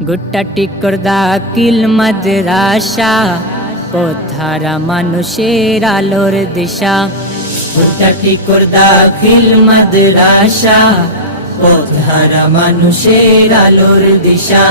গুট্টা টিকর দাখিল মাদ্রাসা, পথহারা মানুষের আলোর দিশা। গুট্টা টিকর দাখিল মাদ্রাসা, পথহারা মানুষের আলোর দিশা।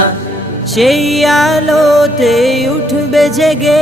সেই আলোতে উঠবে জেগে,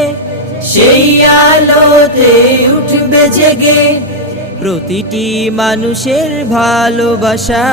সেই আলোতে উঠবে জেগে প্রতিটি মানুষের ভালোবাসা।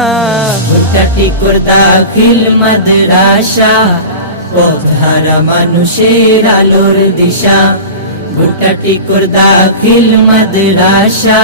গুট্টা টিকর দাখিল মাদ্রাসা, পথহারা মানুষের আলোর দিশা। গুট্টা টিকর দাখিল মাদ্রাসা,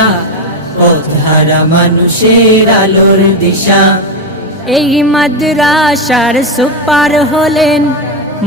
পথহারা মানুষের আলোর দিশা। এই মাদ্রাসার সুপার হলেন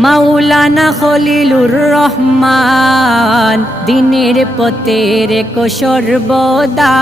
মাওলানা খলিলুর রহমান। দিনের পথে রেখো সর্বদা,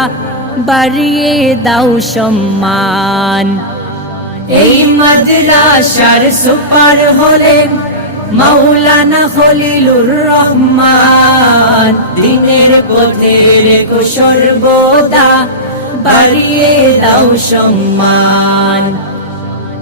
বাড়িয়ে দাও সম্মান। এই মাদ্রাসার সুপার হলেন মাওলানা খলিলুর রহমান। দিনের পথে রেখো সর্বদা, বাড়িয়ে দাও সম্মান।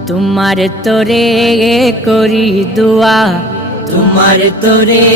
তোমার তোরে করি দুয়া, তোমার তোরে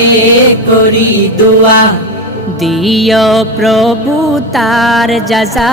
করি দুয়া, দিও প্রভু তার জাযা।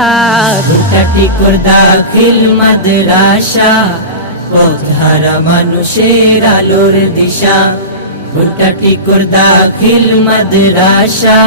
গুট্টা টিকর দাখিল মাদ্রাসা, পথহারা মানুষের আলোর দিশা। গুট্টা টিকর দাখিল মাদ্রাসা,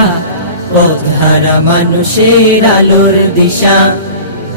পথহারা মানুষের আলোর দিশা।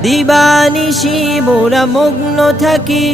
দিবানিশি মোরা মগ্ন থাকি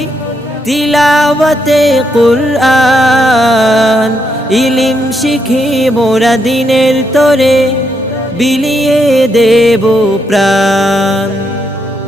তিলাওয়াতে কুরআন। ইলম শিখি মোরা দিনের তরে, বিলিয়ে দেব প্রাণ।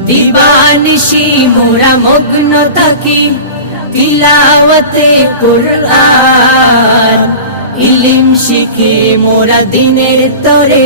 দিবানিশি মোরা মগ্ন থাকি তিলাওয়াতে কুরআন। ইলম শিখি মোরা দিনের তরে,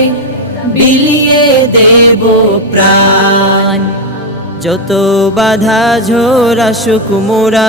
বিলিয়ে দেব প্রাণ। যত বাধা ঝড় আসুক মোরা,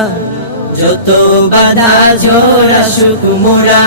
যত বাধা ঝড় আসুক মোরা,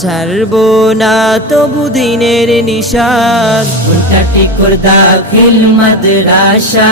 ছাড়বো না তবু দিনের নিশান। গুট্টা টিকর দাখিল মাদ্রাসা,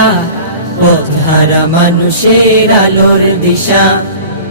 পথহারা মানুষের আলোর দিশা।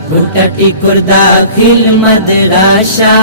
গুট্টা টিকর দাখিল মাদ্রাসা,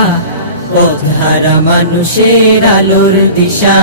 পথহারা মানুষের আলোর দিশা।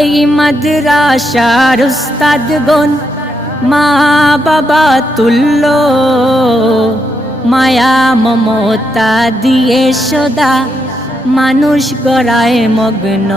এই মাদ্রাসার উস্তাদগণ মা বাবা তুল্য, মায়া মমতা দিয়ে সদা মানুষ গড়ায় মগ্ন।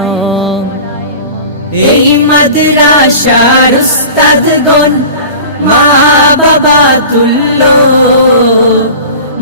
এই মাদ্রাসার উস্তাদগণ মা বাবা তুল্য,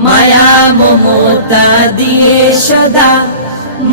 মায়া মমতা দিয়ে সদা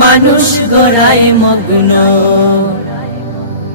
মানুষ গড়ায় মগ্ন।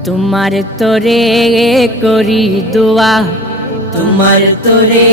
তোমার তোরে করি দোয়া, তোমার তোরে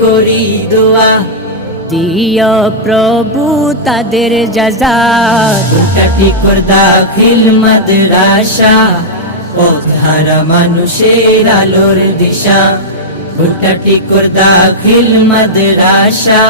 করি দোয়া, দিও প্রভু তাদের জাযা। গুট্টা টিকর দাখিল মাদ্রাসা, পথহারা মানুষের আলোর দিশা। গুট্টা টিকর দাখিল মাদ্রাসা,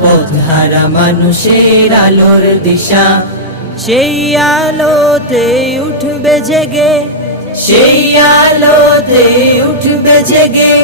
পথহারা মানুষের আলোর দিশা। সেই আলোতে উঠবে জেগে, সেই আলোতে উঠবে জেগে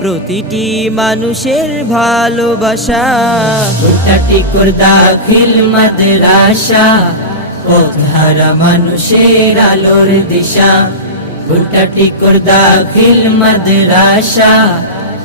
প্রতিটি মানুষের ভালোবাসা। গুট্টা টিকর দাখিল মাদ্রাসা, পথহারা মানুষের আলোর দিশা। গুট্টা টিকর দাখিল মাদ্রাসা,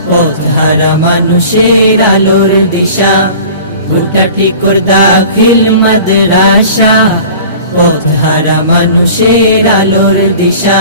পথহারা মানুষের আলোর দিশা। গুট্টা টিকর দাখিল মাদ্রাসা, পথহারা মানুষের আলোর দিশা।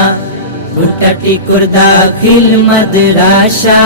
গুট্টা টিকর দাখিল মাদ্রাসা,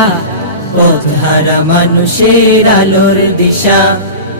পথহারা মানুষের আলোর দিশা।